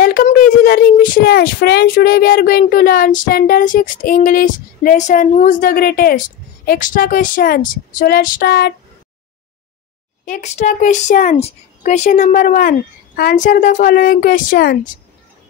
Welcome to Easy Learning with Shreyash. Friends, today we are going to learn Standard 6 English lesson Who's the Greatest? Extra questions. So let's start. Extra questions. Question number 1. Answer the following questions.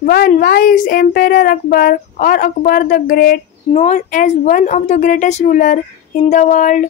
1. Why is Emperor Akbar or Akbar the Great known as one of the greatest rulers in the world?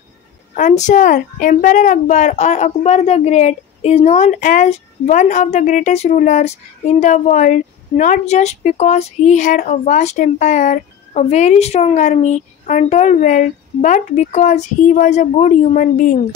Answer. Emperor Akbar or Akbar the Great is known as one of the greatest rulers in the world, not just because he had a vast empire, a very strong army, untold wealth, but because he was a good human being.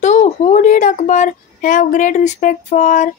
2. Who did Akbar have great respect for?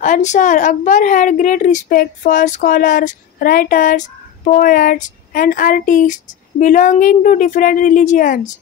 Answer. Akbar had great respect for scholars, writers, poets, and artists belonging to different religions.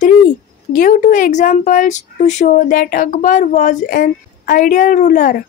3. Give 2 examples to show that Akbar was an ideal ruler.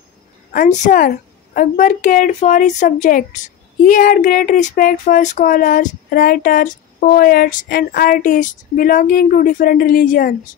Answer. Akbar cared for his subjects. He had great respect for scholars, writers, poets, and artists belonging to different religions.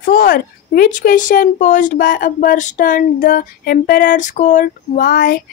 4. Which question posed by Akbar stunned the emperor's court? Why?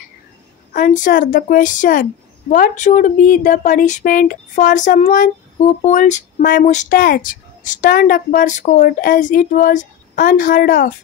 Answer the question. What should be the punishment for someone who pulls my mustache? Stunned Akbar's court as it was unheard of.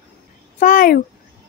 5.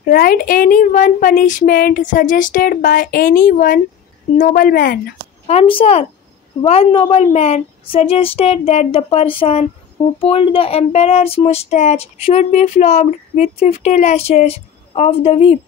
Write any one punishment suggested by any one nobleman. Answer. One nobleman suggested that the person who pulled the emperor's mustache should be flogged with 50 lashes of the whip.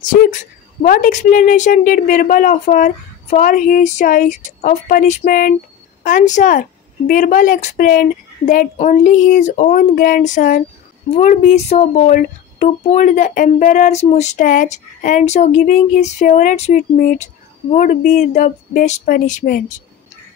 6. What explanation did Birbal offer for his choice of punishment? Answer. Birbal explained that only his own grandson would be so bold to pull the emperor's mustache, and so giving his favorite sweetmeats would be the best punishment.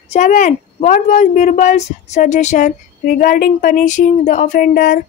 7. What was Birbal's suggestion regarding punishing the offender?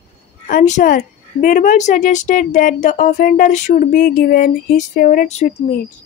Answer. Birbal suggested that the offender should be given his favorite sweetmeats.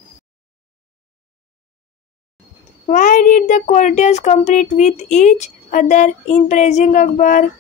Why did the courtiers compete with each other in praising Akbar?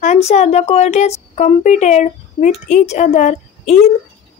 Answer. The courtiers competed with each other in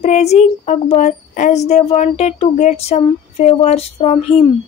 praising Akbar as they wanted to get some favors from him.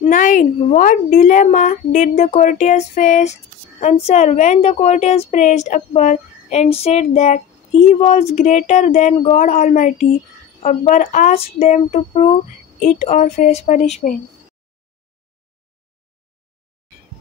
9. What dilemma did the courtiers face? Answer. When the courtiers praised Akbar and said that he was greater than God Almighty, Akbar asked them to prove it or face punishment.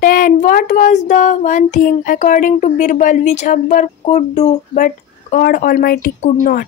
10. What was the one thing, according to Birbal, which Akbar could do but God Almighty could not?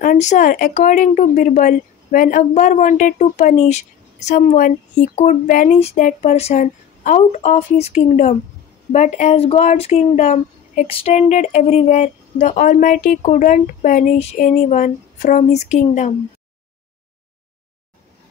Answer. According to Birbal, when Akbar wanted to punish someone, he could banish that person out of his kingdom. But as God's kingdom extended everywhere, the Almighty couldn't banish anyone from his kingdom.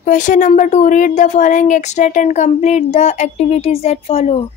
Question number 2. Read the following extract and complete the activities that follow.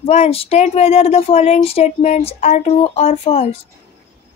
1. State whether the following statements are true or false.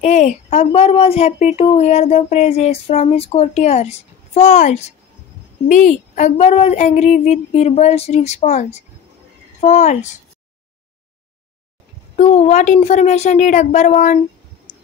A. Akbar was happy to hear the praises from his courtiers. False. B. Akbar was angry with Birbal's response. False. 2. What information did Akbar want?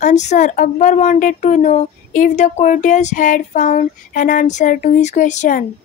Answer. Akbar wanted to know if the courtiers had found an answer to his question.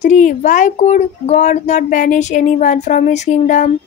3. Why could God not banish anyone from his kingdom?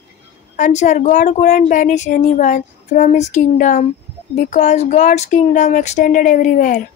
Answer. God couldn't banish anyone from his kingdom because God's kingdom extended everywhere.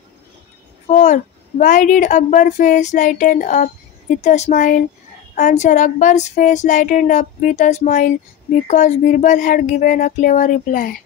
4. Why did Akbar's face lighten up with a smile? Answer. Akbar's face lightened up with a smile because Birbal had given a clever reply.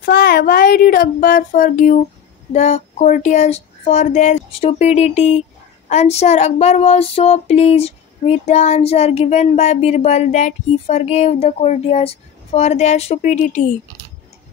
5. Why did Akbar forgive the courtiers for their stupidity? Answer. Akbar was so pleased with the answer given by Birbal that he forgave the courtiers for their stupidity.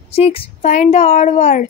6. Find the odd word.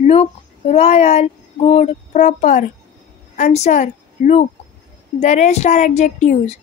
Look, royal, good, proper. Answer. Look. The rest are adjectives.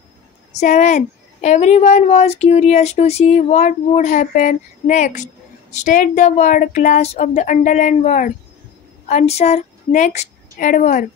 7. Everyone was curious to see what would happen next. State the word class of the underlined word. Answer. Next, adverb.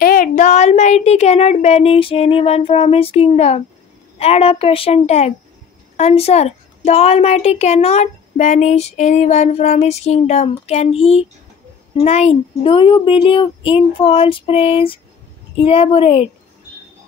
8. The Almighty cannot banish anyone from his kingdom. Add a question tag. Answer. The Almighty cannot banish anyone from His kingdom, can He? 9. Do you believe in false praise? Elaborate.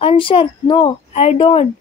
Answer: No, I don't.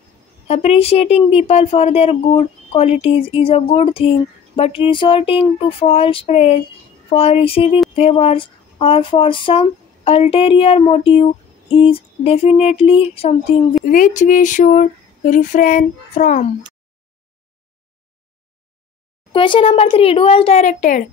Appreciating people for their good qualities is a good thing, but resorting to false praise for receiving favors or for some ulterior motive is definitely something which we should refrain from. Question number 3. Do as directed.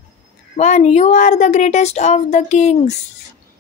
1. You are the greatest of the kings.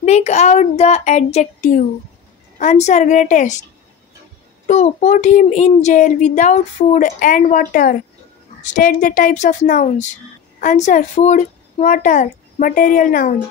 Pick out the adjective. Answer: greatest. 2. Put him in jail without food and water. State the types of nouns. Answer: food, water, material noun.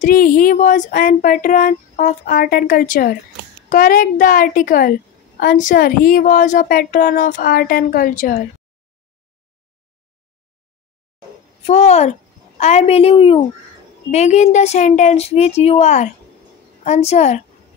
3. He was an patron of art and culture. Correct the article. Answer: he was a patron of art and culture. 4. I believe you. Begin the sentence with you are. Answer: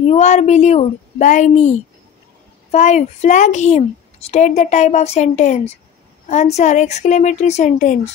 you are believed by me. 5. Flag him. State the type of sentence. Answer: exclamatory sentence.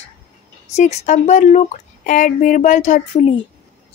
6. Akbar looked at Birbal thoughtfully.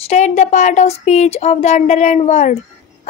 State the part of speech of the underlined word.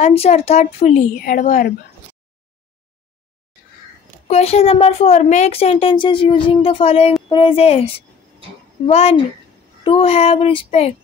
Answer: thoughtfully, adverb. Question number 4. Make sentences using the following phrases. 1. To have respect.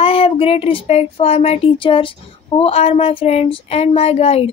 I have great respect for my teachers who are my friends and my guide.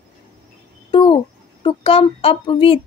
2. To come up with.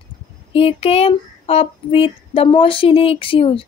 He came up with the most silly excuse.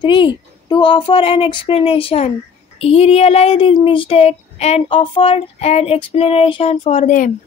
3. To offer an explanation. He realized his mistake and offered an explanation for them.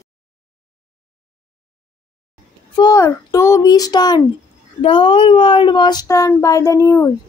4. To be stunned. The whole world was stunned by the news.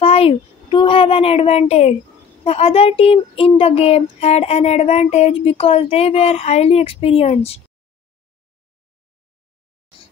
5. To have an advantage. The other team in the game had an advantage because they were highly experienced.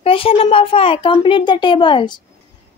Question number 5. Complete the tables.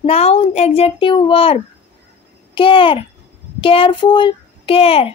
Noun, adjective, verb. Care. Careful, care.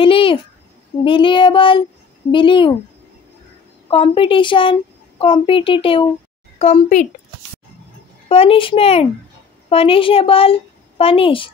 Belief. Believable, believe. Competition, competitive, compete. Punishment. Punishable, punish.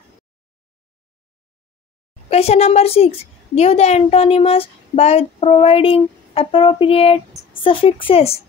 Question number 6. Give the antonyms by providing appropriate suffixes.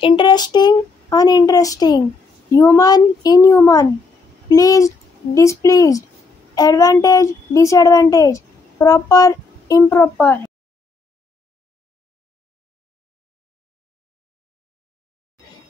Interesting, uninteresting. Human, inhuman. Pleased, displeased. Advantage, disadvantage. Proper, improper.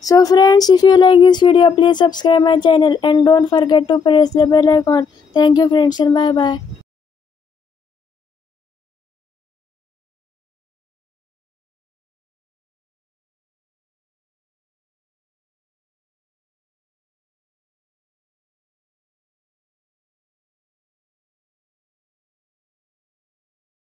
So friends, if you like this video, please subscribe my channel and don't forget to press the bell icon. Thank you friends and bye bye.